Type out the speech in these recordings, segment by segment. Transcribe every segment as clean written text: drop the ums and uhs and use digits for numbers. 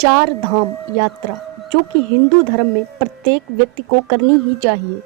चार धाम यात्रा जो कि हिंदू धर्म में प्रत्येक व्यक्ति को करनी ही चाहिए।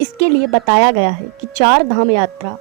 इसके लिए बताया गया है कि चार धाम यात्रा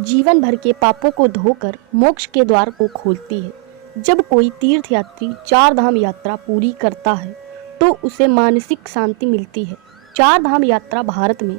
जीवन भर के पापों को धोकर मोक्ष के द्वार को खोलती है। जब कोई तीर्थयात्री चार धाम यात्रा पूरी करता है तो उसे मानसिक शांति मिलती है। चार धाम यात्रा भारत में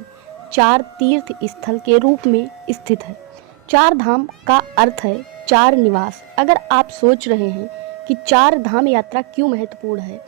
चार तीर्थ स्थल के रूप में स्थित है। चार धाम का अर्थ है चार निवास। अगर आप सोच रहे हैं कि चार धाम यात्रा क्यों महत्वपूर्ण है,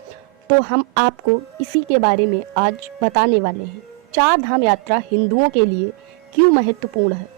तो हम आपको इसी के बारे में आज बताने वाले हैं। चार धाम यात्रा हिंदुओं के लिए क्यों महत्वपूर्ण है।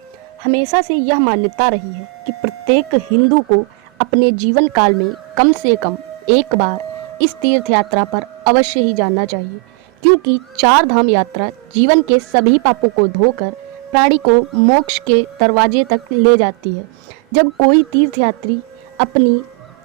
हमेशा से यह मान्यता रही है कि प्रत्येक हिंदू को अपने जीवन काल में कम से कम एक बार इस तीर्थ यात्रा पर अवश्य ही जाना चाहिए, क्योंकि चार धाम यात्रा जीवन के सभी पापों को धोकर प्राणी को मोक्ष के दरवाजे तक ले जाती है। जब कोई तीर्थयात्री अपनी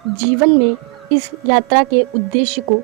जीवन में इस यात्रा के उद्देश्य को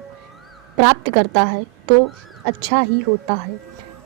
प्राप्त करता है तो अच्छा ही होता है।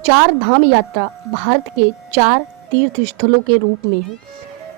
चार धाम यात्रा भारत के चार तीर्थ स्थलों के रूप में है,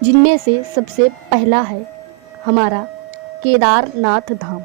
जिनमें से सबसे पहला है हमारा केदारनाथ धाम।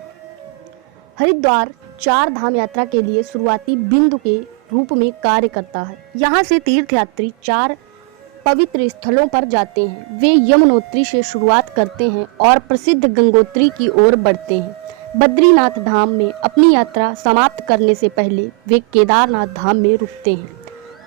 हरिद्वार चार धाम यात्रा के लिए शुरुआती बिंदु के रूप में कार्य करता है। यहाँ से तीर्थयात्री चार पवित्र स्थलों पर जाते हैं। वे यमुनोत्री से शुरुआत करते हैं और प्रसिद्ध गंगोत्री की ओर बढ़ते हैं। बद्रीनाथ धाम में अपनी यात्रा समाप्त करने से पहले वे केदारनाथ धाम में रुकते हैं।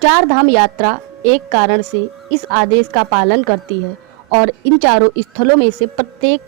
चार धाम यात्रा एक कारण से इस आदेश का पालन करती है और इन चारों स्थलों में से प्रत्येक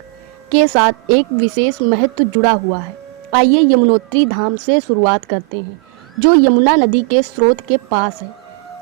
के साथ एक विशेष महत्व जुड़ा हुआ है। आइए यमुनोत्री धाम से शुरुआत करते हैं, जो यमुना नदी के स्रोत के पास है।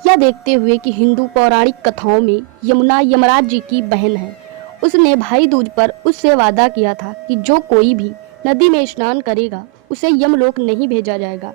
यह देखते हुए कि हिंदू पौराणिक कथाओं में यमुना यमराज जी की बहन है, उसने भाई दूज पर उससे वादा किया था कि जो कोई भी नदी में स्नान करेगा उसे यमलोक नहीं भेजा जाएगा,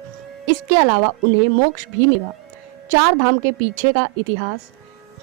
इसके अलावा उन्हें मोक्ष भी मिलेगा। चार धाम के पीछे का इतिहास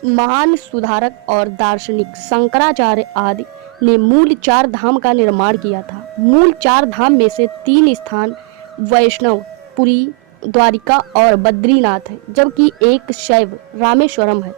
महान सुधारक और दार्शनिक शंकराचार्य आदि ने मूल चार धाम का निर्माण किया था। मूल चार धाम में से तीन स्थान वैष्णव, पुरी, द्वारिका और बद्रीनाथ है, जबकि एक शैव रामेश्वरम है।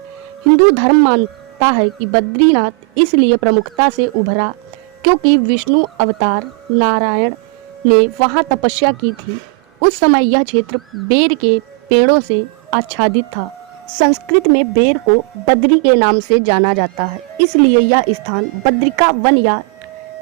हिंदू धर्म मानता है कि बद्रीनाथ इसलिए प्रमुखता से उभरा क्योंकि विष्णु अवतार नारायण ने वहां तपस्या की थी। उस समय यह क्षेत्र बेर के पेड़ों से आच्छादित था। संस्कृत में बेर को बद्री के नाम से जाना जाता है, इसलिए यह स्थान बद्रिका वन या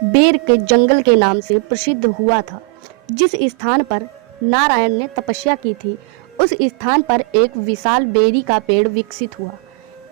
बेर के जंगल के नाम से प्रसिद्ध हुआ था। जिस स्थान पर नारायण ने तपस्या की थी, उस स्थान पर एक विशाल बेरी का पेड़ विकसित हुआ।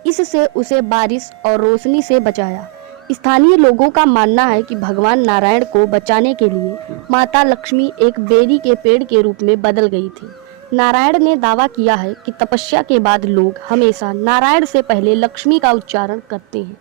इससे उसे बारिश और रोशनी से बचाया। स्थानीय लोगों का मानना है कि भगवान नारायण को बचाने के लिए माता लक्ष्मी एक बेरी के पेड़ के रूप में बदल गई थी। नारायण ने दावा किया है कि तपस्या के बाद लोग हमेशा नारायण से पहले लक्ष्मी का उच्चारण करते हैं।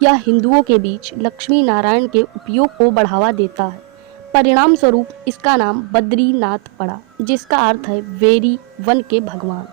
यह हिंदुओं के बीच लक्ष्मी नारायण के उपयोग को बढ़ावा देता है। परिणाम स्वरूप इसका नाम बद्रीनाथ पड़ा, जिसका अर्थ है वेरी वन के भगवान।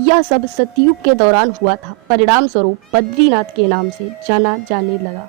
यह सब सतयुग के दौरान हुआ था। परिणाम स्वरूप बद्रीनाथ के नाम से जाना जाने लगा।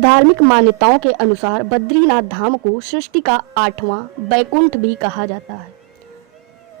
धार्मिक मान्यताओं के अनुसार बद्रीनाथ धाम को सृष्टि का 8वां बैकुंठ भी कहा जाता है।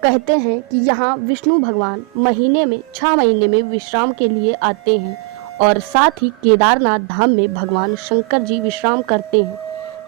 कहते हैं कि यहाँ विष्णु भगवान महीने में 6 महीने में विश्राम के लिए आते हैं और साथ ही केदारनाथ धाम में भगवान शंकर जी विश्राम करते हैं।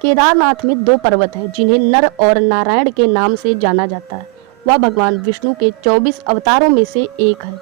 केदारनाथ में 2 पर्वत हैं जिन्हें नर और नारायण के नाम से जाना जाता है। वह भगवान विष्णु के 24 अवतारों में से एक है।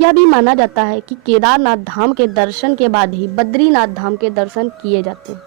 यह भी माना जाता है कि केदारनाथ धाम के दर्शन के बाद ही बद्रीनाथ धाम के दर्शन किए जाते हैं।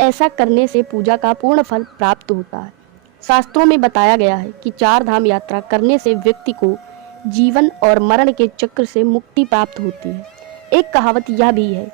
ऐसा करने से पूजा का पूर्ण फल प्राप्त होता है। शास्त्रों में बताया गया है कि चार धाम यात्रा करने से व्यक्ति को जीवन और मरण के चक्र से मुक्ति प्राप्त होती है। एक कहावत यह भी है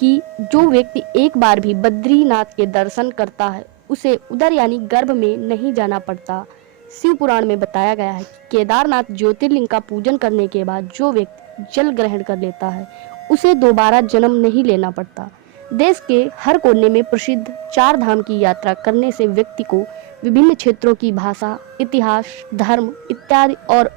कि जो व्यक्ति एक बार भी बद्रीनाथ के दर्शन करता है उसे उदर यानी गर्भ में नहीं जाना पड़ता। शिव पुराण में बताया गया है कि केदारनाथ ज्योतिर्लिंग का पूजन करने के बाद जो व्यक्ति जल ग्रहण कर लेता है उसे दोबारा जन्म नहीं लेना पड़ता। देश के हर कोने में प्रसिद्ध चार धाम की यात्रा करने से व्यक्ति को विभिन्न क्षेत्रों की भाषा, इतिहास, धर्म इत्यादि और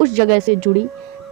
उस जगह से जुड़ी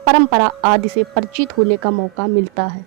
परंपरा आदि से परिचित होने का मौका मिलता है।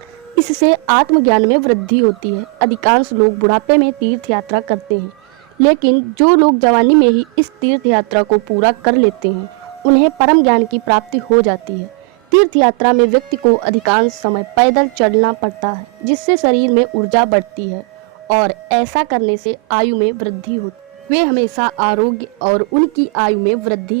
इससे आत्मज्ञान में वृद्धि होती है। अधिकांश लोग बुढ़ापे में तीर्थ यात्रा करते हैं, लेकिन जो लोग जवानी में ही इस तीर्थ यात्रा को पूरा कर लेते हैं उन्हें परम ज्ञान की प्राप्ति हो जाती है। तीर्थ यात्रा में व्यक्ति को अधिकांश समय पैदल चलना पड़ता है, जिससे शरीर में ऊर्जा बढ़ती है और ऐसा करने से आयु में वृद्धि होती है। वे हमेशा आरोग्य और उनकी आयु में वृद्धि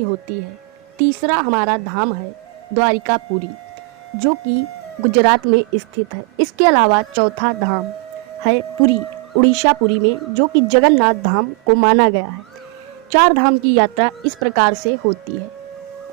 होती है। तीसरा हमारा धाम है द्वारिकापुरी, जो कि गुजरात में स्थित है। इसके अलावा चौथा धाम है पुरी, उड़ीसा पुरी में, जो कि जगन्नाथ धाम को माना गया है। 4 धाम की यात्रा इस प्रकार से होती है।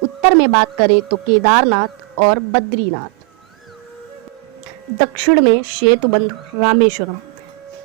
उत्तर में बात करें तो केदारनाथ और बद्रीनाथ, दक्षिण में सेतुबंध रामेश्वरम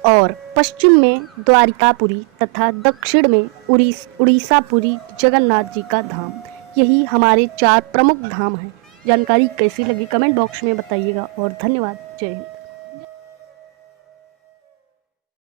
और पश्चिम में द्वारिकापुरी तथा दक्षिण में उड़ीसापुरी जगन्नाथ जी का धाम। यही हमारे 4 प्रमुख धाम हैं। जानकारी कैसी लगी कमेंट बॉक्स में बताइएगा और धन्यवाद। जय हिंद।